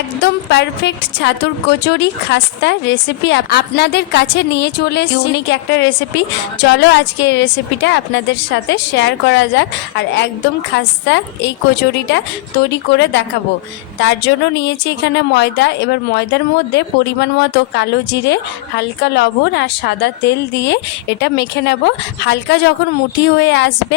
একদম পারফেক্ট ছাতুর কচুরি খাস্তা রেসিপি আপনাদের কাছে নিয়ে চলে ইউনিক একটা রেসিপি। চলো আজকে এই রেসিপিটা আপনাদের সাথে শেয়ার করা যাক। আর একদম খাস্তা এই কচুরিটা তৈরি করে দেখাবো। তার জন্য নিয়েছি এখানে ময়দা। এবার ময়দার মধ্যে পরিমাণ মতো কালো জিরে, হালকা লবণ আর সাদা তেল দিয়ে এটা মেখে নেব। হালকা যখন মুঠি হয়ে আসবে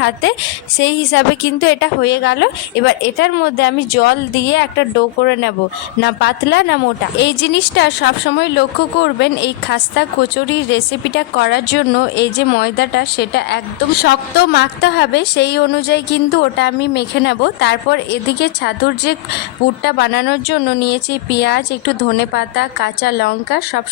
হাতে, সেই হিসাবে কিন্তু এটা হয়ে গেল। এবার এটার মধ্যে আমি জল দিয়ে একটা ডো করে নেব, না পাতলা না মোটা। এই জিনিসটা সবসময় লক্ষ্য করবেন এই খাস্তা কচুরির রেসিপিটা করার জন্য। এই যে ময়দাটা সেটা একদম শক্ত মাখতে হবে, সেই অনুযায়ী কিন্তু ওটা আমি মেখে নেব। তারপর এদিকে ছাতুর যে পুরটা বানানোর জন্য নিয়েছি পেঁয়াজ, একটু ধনেপাতা, কাঁচা লঙ্কা,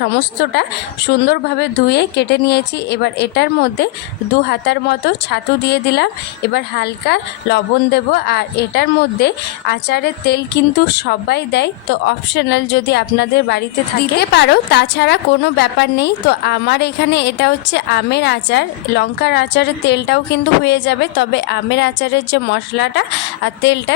সমস্তটা সুন্দরভাবে ধুয়ে কেটে নিয়েছি। এবার এটার মধ্যে 2 হাতার মতো ছাতু দিয়ে দিলাম। এবার হালকা লবণ দেব। আর এটার মধ্যে আচারের তেল কিন্তু সবাই দেয়, তো অপশনাল, যদি আপনাদের বাড়িতে থাকে দিতে পারো, তাছাড়া কোনো ব্যাপার নেই। তো আমার এখানে এটা হচ্ছে আমের আচার, লঙ্কার আচারের তেলটাও কিন্তু হয়ে যাবে, তবে আমের আচারের যে মশলাটা আর তেলটা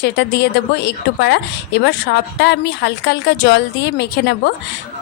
সেটা দিয়ে দেবো একটু পারা। এবার সবটা আমি হালকা হালকা জল দিয়ে মেখে নেব।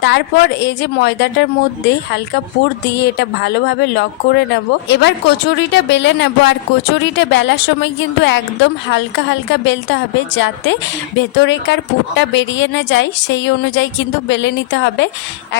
তারপর এই যে ময়দাটার মধ্যে হালকা পুর দিয়ে এটা ভালোভাবে লক করে নেব। এবার কচুরিটা বেলে নেব। আর কচুরিটা বেলার সময় কিন্তু একদম হালকা হালকা বেলতে হবে, যাতে ভেতরেকার পুরটা বেরিয়ে না যায়, সেই অনুযায়ী কিন্তু বেলে নিতে হবে।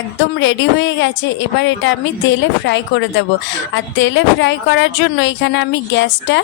একদম রেডি হয়ে গেছে। এবার এটা আমি তেলে ফ্রাই করে দেব। আর তেলে ফ্রাই করার জন্য এখানে আমি গ্যাসটা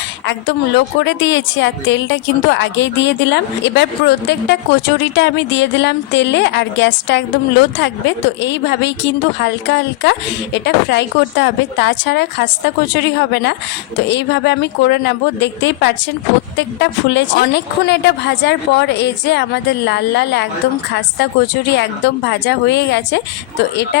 একদম লো করে দিয়েছি, আর তেলটা কিন্তু আগেই দিয়ে দিলাম। এবার প্রত্যেকটা কচুরিটা আমি দিয়ে দিলাম তেলে, আর গ্যাসটা একদম লো থাকবে। তো এইভাবেই কিন্তু হালকা হালকা এটা ফ্রাই করতে হবে, তাছাড়া খাস্তা কচুরি হবে না। তো এইভাবে আমি করে নেব। দেখতেই পাচ্ছেন প্রত্যেকটা ফুলেছে। অনেকক্ষণ এটা ভাজার পর এই যে আমাদের লাল লাল একদম খাস্তা কচুরি একদম ভাজা হয়ে গেছে। তো এটা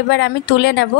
এবার আমি তুলে নেব।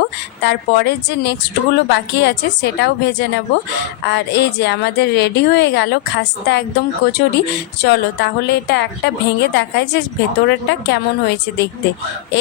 তারপরের যে নেক্সটগুলো বাকি আছে সেটাও ভেজে নেব। আর এই যে আমাদের রেডি হয়ে গেল খাস্তা একদম কচুরি। চলো তাহলে এটা একটা ভেঙে দেখায় যে ভেতরেরটা কেমন হয়েছে দেখতে।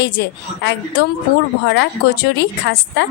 এই যে একদম পুর ভরা কচুরি খাস্তা।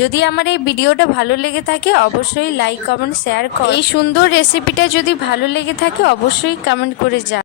যদি আমার এই ভিডিওটা ভালো লেগে থাকে অবশ্যই লাইক, কমেন্ট, শেয়ার করো। এই সুন্দর রেসিপিটা যদি ভালো লেগে থাকে অবশ্যই কমেন্ট করে যান।